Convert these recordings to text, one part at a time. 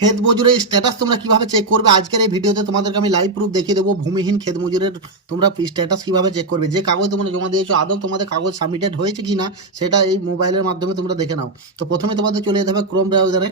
ক্ষেত মজুরের স্ট্যাটাস তোমরা কিভাবে চেক করবে আজকের এই ভিডিওতে তোমাদেরকে আমি লাইভ প্রুফ দেখিয়ে দেবো। ভূমিহীন ক্ষেত মজুরের তোমরা স্ট্যাটাস কিভাবে চেক করবে, যে কাগজ তোমরা জমা দিয়েছো আদৌ তোমাদের কাগজ সাবমিটেড হয়েছে কিনা সেটা এই মোবাইলের মাধ্যমে তোমরা দেখে নাও। তো প্রথমে তোমাদের চলে যেতে হবে ক্রোম ব্রাউজারে।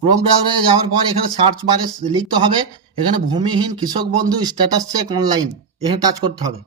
ক্রোম ব্রাউজারে যাওয়ার পর এখানে সার্চ বারে লিখতে হবে এখানে ভূমিহীন কৃষক বন্ধু স্ট্যাটাস চেক অনলাইন, এখানে টাচ করতে হবে।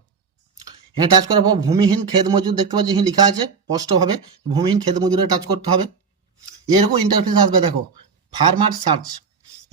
এখানে টাচ করার পর ভূমিহীন ক্ষেত মজুর দেখতে পাচ্ছি এখানে লেখা আছে স্পষ্টভাবে, ভূমিহীন ক্ষেত মজুরে টাচ করতে হবে। এরকম ইন্টারফেস আসবে দেখো, ফার্মার সার্চ।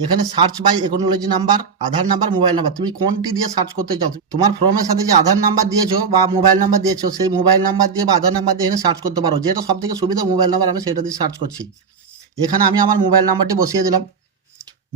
এখানে সার্চ বাই একনোলজি number, Aadhaar number, mobile number, তুমি কোনটি দিয়ে সার্চ করতে চাও। তোমার ফর্মের সাথে যে আধার নাম্বার দিয়েছো বা মোবাইল নাম্বার দিয়েছো সেই মোবাইল নাম্বার দিয়ে বা আধার নাম্বার দিয়ে এখানে সার্চ করতে পারো, যেটা সব থেকে সুবিধা মোবাইল নাম্বার, আমি সেটা দিয়ে সার্চ করছি। এখানে আমি আমার মোবাইল নাম্বারটি বসিয়ে দিলাম।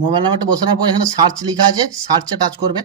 মোবাইল নাম্বারটা বসানোর পর এখানে সার্চ লেখা আছে, সার্চে টাচ করবে।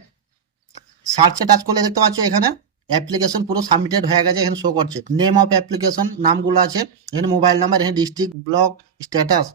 সার্চে টাচ করলে দেখতে পাচ্ছ এখানে অ্যাপ্লিকেশন পুরো সাবমিটেড হয়ে গেছে, এখানে শো করছে নেম অফ অ্যাপ্লিকেশন, নামগুলো আছে, এখানে মোবাইল নাম্বার, এখানে ডিস্ট্রিক্ট, ব্লক, স্ট্যাটাস।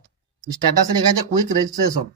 স্ট্যাটাসে লেখা আছে কুইক রেজিস্ট্রেশন,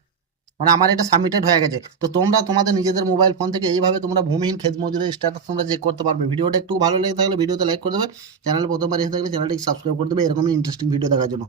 মানে আমার এটা সাবমিটেড হয়ে গেছে। তো তোমরা তোমাদের নিজেদের মোবাইল ফোন থেকে এইভাবে তোমরা ভূমিহীন ক্ষেত মজুরের স্ট্যাটাস তোমরা চেক করতে পারবে। ভিডিওটা একটু ভালো লেগে থাকলে ভিডিওতে লাইক করে দেবে, চ্যানেল প্রথমবার এসে থাকলে চ্যানেলটি সাবস্ক্রাইব করে দেবে এরকমই ইন্টারেস্টিং ভিডিও দেখার জন্য।